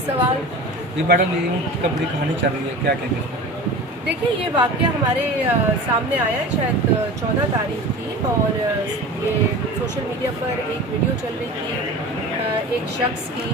सवाल। ये मैडम ये ऊँट का बड़ी कहानी चल रही है, क्या कहेंगे इसमें? देखिए, ये वाक़या हमारे सामने आया है, शायद 14 तारीख थी, और ये सोशल मीडिया पर एक वीडियो चल रही थी एक शख्स की,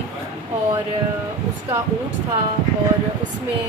और उसका ऊँट था, और उसमें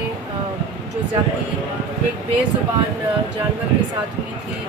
जो ज़्यादती एक बेज़ुबान जानवर के साथ हुई थी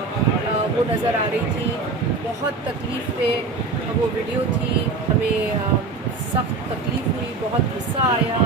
वो नज़र आ रही थी। बहुत तकलीफ़ पे वो वीडियो थी, हमें सख्त तकलीफ़ हुई, बहुत गुस्सा आया,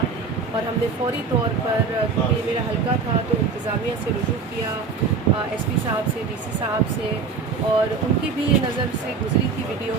और हमने फ़ौरी तौर पर, क्योंकि ये मेरा हल्का था, तो इंतज़ामिया से रुजू किया, एसपी साहब से, डीसी साहब से, और उनकी भी ये नज़र से गुज़री थी वीडियो।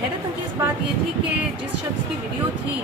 हैरत अंगेज़ बात ये थी कि जिस शख्स की वीडियो थी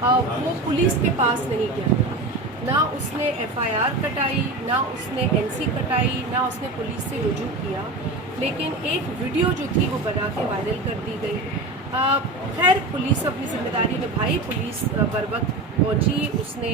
वो पुलिस के पास नहीं गया था, ना उसने एफआईआर कटाई, ना उसने एनसी कटाई, ना उसने पुलिस से रुजू किया, लेकिन एक वीडियो जो थी वो बना के वायरल कर दी गई। खैर, पुलिस अपनी ज़िम्मेदारी निभाई, पुलिस बर वक्त पहुँची, उसने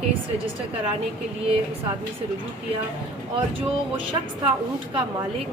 केस रजिस्टर कराने के लिए उस आदमी से रुजू किया, और जो वो शख्स था ऊँट का मालिक,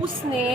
उसने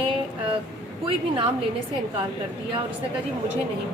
कोई भी नाम लेने से इनकार कर दिया, और उसने कहा जी मुझे नहीं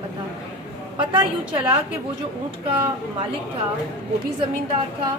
पता यूँ चला कि वो जो ऊँट का मालिक था वो भी ज़मींदार था,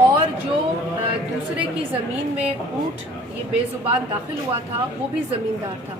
और जो दूसरे की ज़मीन में ऊँट ये बेज़ुबान दाखिल हुआ था वो भी ज़मींदार था।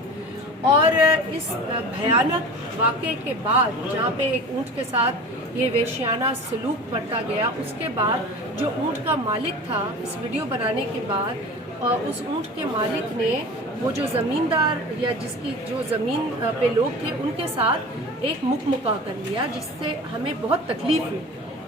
और इस भयानक वाक़े के बाद, जहाँ पे एक ऊँट के साथ ये वेश्याना सलूक बढ़ता गया, उसके बाद जो ऊँट का मालिक था, इस वीडियो बनाने के बाद उस ऊँट के मालिक ने वो जो ज़मींदार या जिसकी जो ज़मीन पे लोग थे उनके साथ एक मुकमुका कर लिया, जिससे हमें बहुत तकलीफ़ हुई,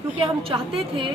क्योंकि हम चाहते थे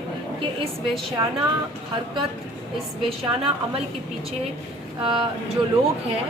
कि इस वेश्याना हरकत, इस वेश्याना अमल के पीछे जो लोग हैं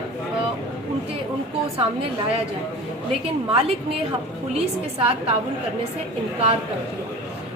उनको सामने लाया जाए, लेकिन मालिक ने पुलिस के साथ ताउन करने से इनकार कर दिया,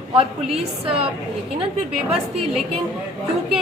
और पुलिस यकीनन फिर बेबस थी। लेकिन क्योंकि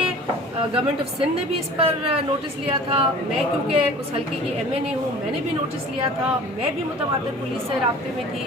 गवर्नमेंट ऑफ सिंध ने भी इस पर नोटिस लिया था, मैं क्योंकि उस हल्के की एमएनए हूँ, मैंने भी नोटिस लिया था, मैं भी मुतवातिर पुलिस से राब्ते में थी,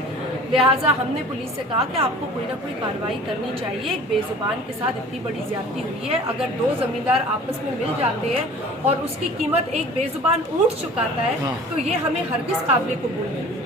लिहाजा हमने पुलिस से कहा कि आपको कोई ना कोई कार्रवाई करनी चाहिए। एक बेज़ुबान के साथ इतनी बड़ी ज़्यादती हुई है, अगर दो ज़मींदार आपस में मिल जाते हैं और उसकी कीमत एक बेज़ुबान ऊँट चुकाता है, तो ये हमें हरगिज़ काबिल कबूल नहीं।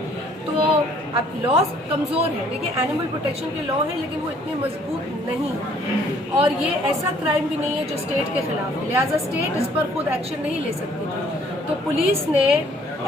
तो अब लॉज कमज़ोर है, देखिए एनिमल प्रोटेक्शन के लॉ है, लेकिन वो इतने मजबूत नहीं है, और ये ऐसा क्राइम भी नहीं है जो स्टेट के ख़िलाफ़ है, लिहाजा स्टेट इस पर खुद एक्शन नहीं ले सकती थी। तो पुलिस ने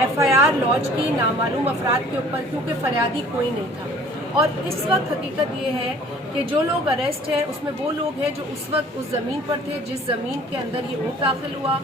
एफआईआर लॉन्च की नामालूम अफराद के ऊपर, क्योंकि फरियादी कोई नहीं था। और इस वक्त हकीकत ये है कि जो लोग अरेस्ट हैं उसमें वो लोग हैं जो उस वक्त उस ज़मीन पर थे जिस ज़मीन के अंदर ये ऊँट दाखिल हुआ,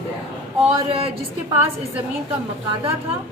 और जिसके पास इस ज़मीन का मकादा था,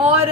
और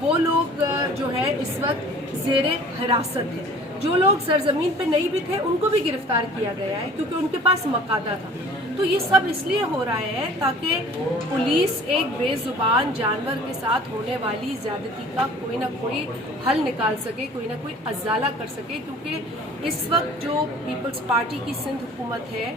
वो लोग जो है इस वक्त ज़ेरे हिरासत है। जो लोग सरजमीन पे नहीं भी थे उनको भी गिरफ्तार किया गया है, क्योंकि उनके पास मकादा था। तो ये सब इसलिए हो रहा है ताकि पुलिस एक बेज़ुबान जानवर के साथ होने वाली ज़्यादती का कोई ना कोई हल निकाल सके, कोई ना कोई अजाला कर सके, क्योंकि इस वक्त जो पीपल्स पार्टी की सिंध हुकूमत है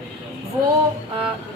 वो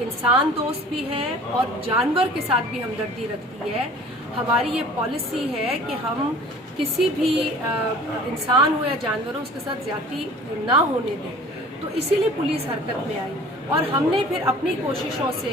इंसान दोस्त भी है और जानवर के साथ भी हमदर्दी रखती है। हमारी ये पॉलिसी है कि हम किसी भी इंसान हो या जानवर हो उसके साथ ज़्यादती ना होने दें, तो इसीलिए पुलिस हरकत में आई। और हमने फिर अपनी कोशिशों से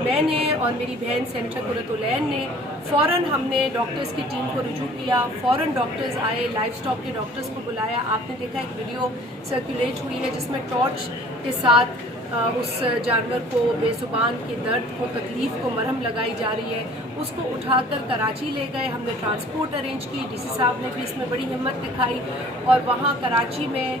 मैंने और मेरी बहन सेनेटर कुरतुलैन ने फ़ौरन हमने डॉक्टर्स की टीम को रुजू किया, फ़ौरन डॉक्टर्स आए, लाइव स्टॉक के डॉक्टर्स को बुलाया। आपने देखा एक वीडियो सर्कुलेट हुई है जिसमें टॉर्च के साथ उस जानवर को, बेज़ुबान के दर्द को, तकलीफ़ को मरहम लगाई जा रही है। उसको उठाकर कराची ले गए, हमने ट्रांसपोर्ट अरेंज की, डीसी साहब ने भी इसमें बड़ी हिम्मत दिखाई, और वहाँ कराची में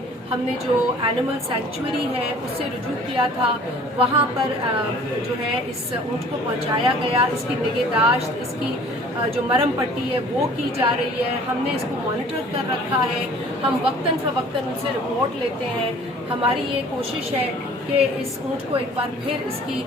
हमने जो एनिमल सेंचुरी है उससे रुजू किया था, वहाँ पर जो है इस ऊँट को पहुँचाया गया, इसकी निगहदाश्त, इसकी जो मरहम पट्टी है वो की जा रही है। हमने इसको मॉनिटर कर रखा है, हम वक्तन फ़वक्तन उनसे रिपोर्ट लेते हैं। हमारी ये कोशिश है कि इस ऊँट को एक बार फिर इसकी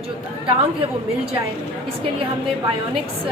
जो टांग है वो मिल जाए। इसके लिए हमने बायोनिक्स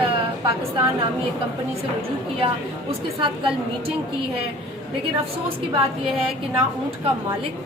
पाकिस्तान नामी एक कंपनी से रुजू किया, उसके साथ कल मीटिंग की है। लेकिन अफसोस की बात यह है कि ना ऊँट का मालिक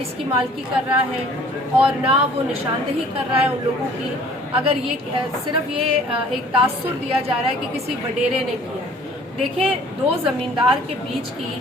इसकी मालकी कर रहा है और ना वो निशानदेही कर रहा है उन लोगों की। अगर ये सिर्फ ये एक तासुर दिया जा रहा है कि किसी वडेरे ने किया है। देखें, दो ज़मींदार के बीच की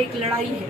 एक लड़ाई है,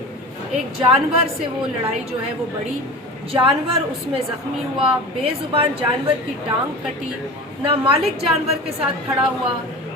एक जानवर से वो लड़ाई जो है वो बड़ी, जानवर उसमें ज़ख्मी हुआ, बेज़ुबान जानवर की टांग कटी, ना मालिक जानवर के साथ खड़ा हुआ,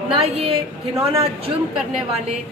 ना ये घिनौना जुर्म करने वाले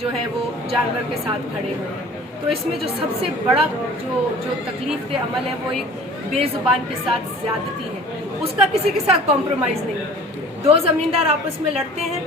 جو ہے وہ جانور کے ساتھ کھڑے ہوئے ہیں. تو اس میں جو سب سے بڑا جو تکلیف دہ عمل ہے وہ ایک بے زبان کے ساتھ زیادتی ہے. اس کا کسی کے ساتھ کمپرومائز نہیں ہے. دو زمیندار آپس میں لڑتے ہیں,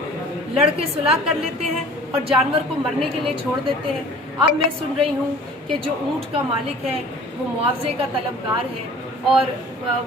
لڑ کے صلح کر لیتے ہیں اور جانور کو مرنے کے لیے چھوڑ دیتے ہیں. اب میں سن رہی ہوں کہ جو اونٹ کا مالک ہے وہ معاوضے کا طلبگار ہے اور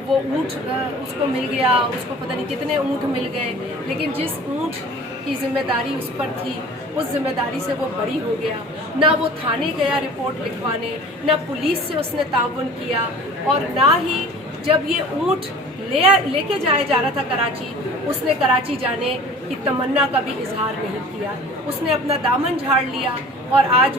وہ اونٹ اس کو مل گیا, اس کو پتہ نہیں کتنے اونٹ مل گئے, لیکن جس اونٹ کی ذمہ داری اس پر تھی اس ذمہ داری سے وہ بری ہو گیا. نہ وہ تھانے گیا رپورٹ لکھوانے, نہ پولیس سے اس نے تعاون کیا, اور نہ ہی جب یہ اونٹ لے کے جایا جا رہا تھا کراچی, اس نے کراچی جانے کی تمنا کا بھی اظہار نہیں کیا. اس نے اپنا دامن جھاڑ لیا اور آج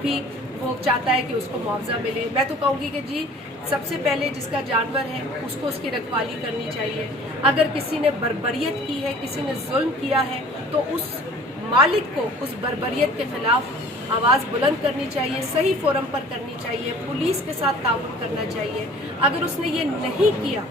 بھی وہ چاہتا ہے کہ اس کو معاوضہ ملے. میں تو کہوں گی کہ جی سب سے پہلے جس کا جانور ہے اس کو اس کی رکھوالی کرنی چاہیے. اگر کسی نے بربریت کی ہے, کسی نے ظلم کیا ہے, تو اس مالک کو اس بربریت کے خلاف آواز بلند کرنی چاہیے, صحیح فورم پر کرنی چاہیے, پولیس کے ساتھ تعاون کرنا چاہیے. اگر اس نے یہ نہیں کیا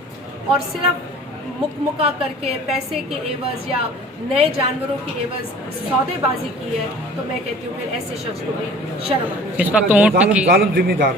اور صرف مکمکا کر کے پیسے کے عوض یا نئے جانوروں کے عوض سودے بازی کی ہے, تو میں کہتی ہوں پھر ایسے شخص کو بھی شرم آنی چاہیے. اس وقت اونٹ کی ظالم ذمہ دار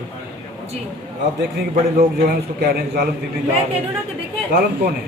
جی آپ دیکھ رہے ہیں کہ بڑے لوگ جو ہیں اس کو کہہ رہے ہیں ظالم ذمہ میں دار کہہ ہے. رہی ہوں نا کہ دیکھیں ظالم کون ہے؟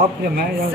آپ یا میں یا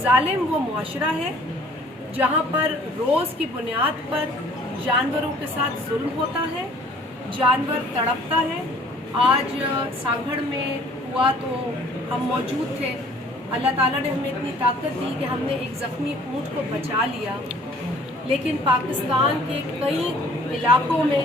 ظالم وہ معاشرہ ہے جہاں پر روز کی بنیاد پر جانوروں کے ساتھ ظلم ہوتا ہے, جانور تڑپتا ہے. آج سانگھڑ میں ہوا تو ہم موجود تھے. اللہ تعالیٰ نے ہمیں اتنی طاقت دی کہ ہم نے ایک زخمی اونٹ کو بچا لیا, لیکن پاکستان کے کئی علاقوں میں,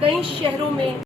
کئی شہروں میں